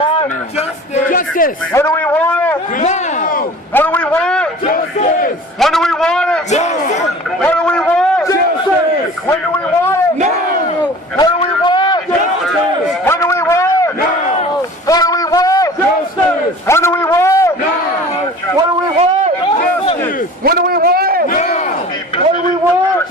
Justice! Justice! What do we want? Now! What do we want? Justice! When do we want it? Justice! What do we want? Justice! When do we want it? Now! What do we want? Justice! When do we want? Now! What do we want? Justice! When do we want? Now! What do we want? Justice! When do we want? Now! What do we want?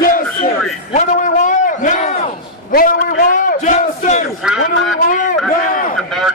Justice! When do we want? Now! What do we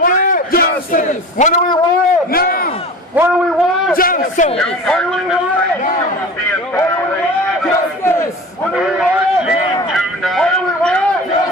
want? Justice! When do we want? Now! What do we want? Justice! When do we want? Now! What do we want? Justice! What do we want?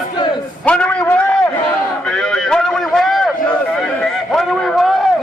Justice! What do we want? What do we want? Justice! What do we want? What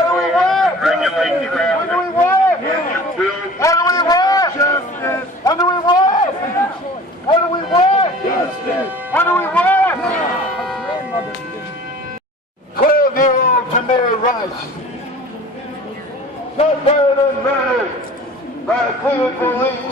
do we want? What do we want? What do we want? What do we want? What do we want? What do we want? What do we want? What do we want? 12-year-old Tamir Rice, not fired and murdered by Cleveland police.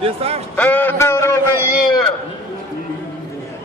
Yes, sir. It's been over a year.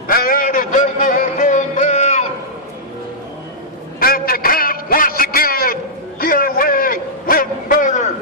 And the indictment came down that the cops once again get away with murder.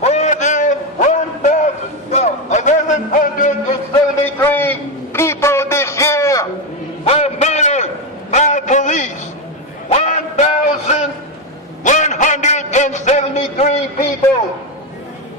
More than 1,173 people this year were murdered by police. 1,173 people.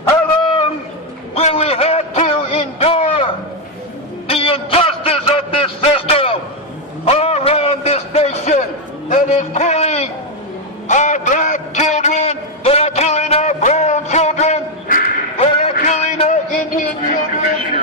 How long will we have to endure the injustice of this system all around this nation that is killing our black children, that are killing our brown children, that are killing our Indian children,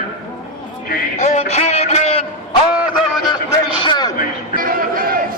and children all over this nation?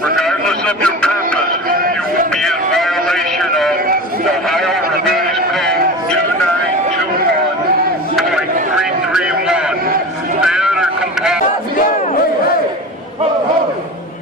Regardless of your purpose, you will be in violation of Ohio Revised Code 2921.331. Ban or compel.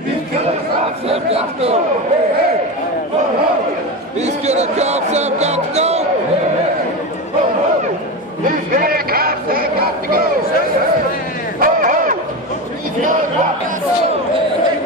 These killer cops have got to go. These killer cops have got to go. These killer cops have got to go. These killer cops.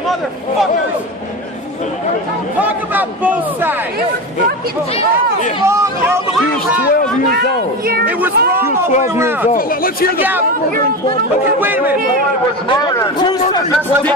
Motherfuckers! Talk about both sides. It was fucking jail. It was wrong all the way He was around. 12 years old. It was wrong all the way 12 years around. old. Let's hear the Okay, wait a minute. Was murdered. 2 seconds. Let's break down.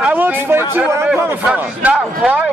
I will explain to you where I'm coming from.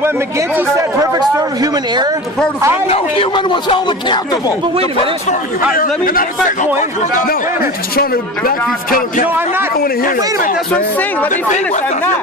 When McGinty said perfect storm of human error, No human was held accountable. But wait a minute. Let me make my point. No, you're just trying to back these killer cops. No, I'm not. I don't want to hear Wait a that. minute. That's what I'm saying. Let me finish. I'm not.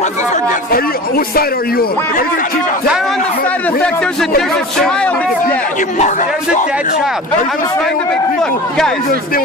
What side are you on? Are you going to keep I'm on the side of the fact there's a child that's dead. There's a dead child. I'm trying to make look, guys. No,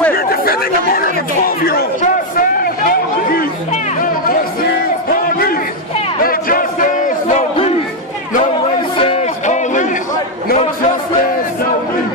wait. You're defending the murder of a 12-year-old. No racist police. No justice, no peace.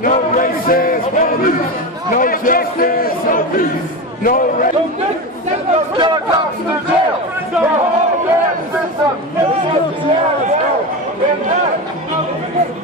No racist police. No justice, no peace. No racist. Send those killer cops to jail. The whole damn system.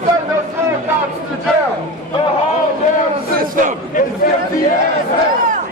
Send those killer cops to jail. The whole damn system is guilty as hell.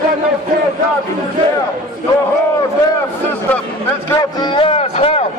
Send those killer cops to jail. The whole damn system is guilty as hell.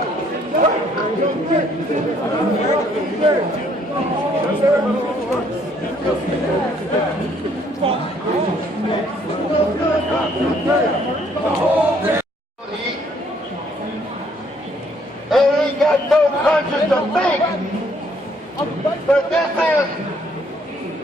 They ain't got no conscience to think. But this is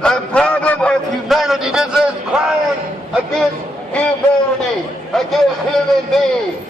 a problem of humanity. This is crime against humanity, against human beings.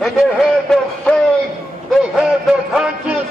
And they have no faith, they have no conscience,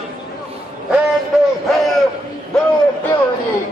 and they have no ability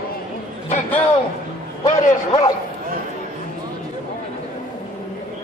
to do what is right.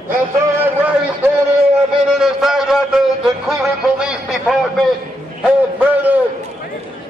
And so that's why he's standing here. I've been in this fight that the Cleveland Police Department had murdered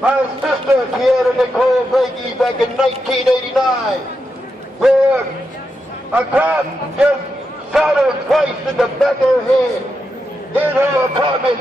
my sister, Kiana Nicole Blakey, back in 1989, where a cop just shot her twice in the back of her head in her apartment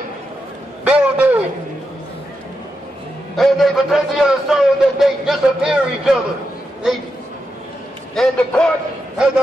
building. And they protect the other so that they disappear each other. And the court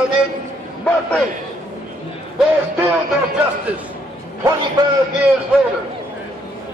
provided nothing. There's still no justice 25 years later.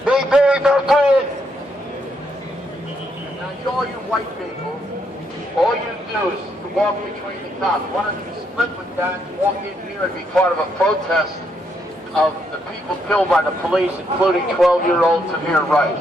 They buried no bread. Now, you all you white people, all you do is to walk between the cops. Why don't you split with that and walk in here and be part of a protest of the people killed by the police, including 12-year-old Tamir Rice.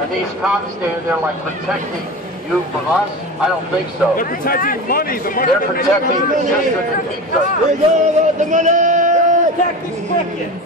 And these cops stand there like protecting you from us? I don't think so. They're protecting money. The money They're protecting the system that keeps us free. It's all about the money! protecting crickets.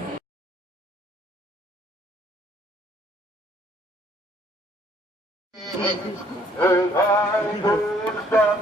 And I'm going to stop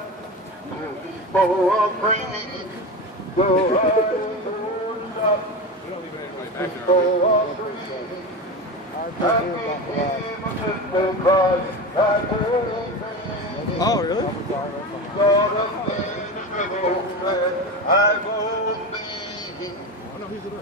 till people are free. So I'm going to stop till people are free. I can't hear my sister cry. I can't breathe. Oh, really? Caught up in the struggle, I won't be.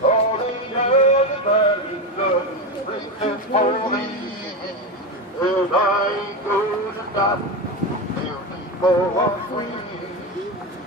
All the other values of Christian holy. And I ain't gonna stop till people are free.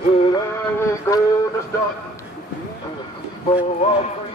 And I ain't gonna stop till people are free.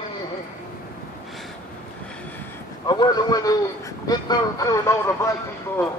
I wonder when they get through killing all the black people,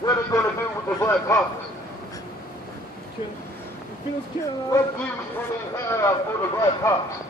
what are they gonna do with the black cops? What use will they have for the black cops?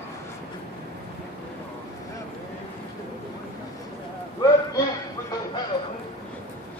What use would they have?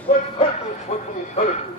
What purpose would they serve?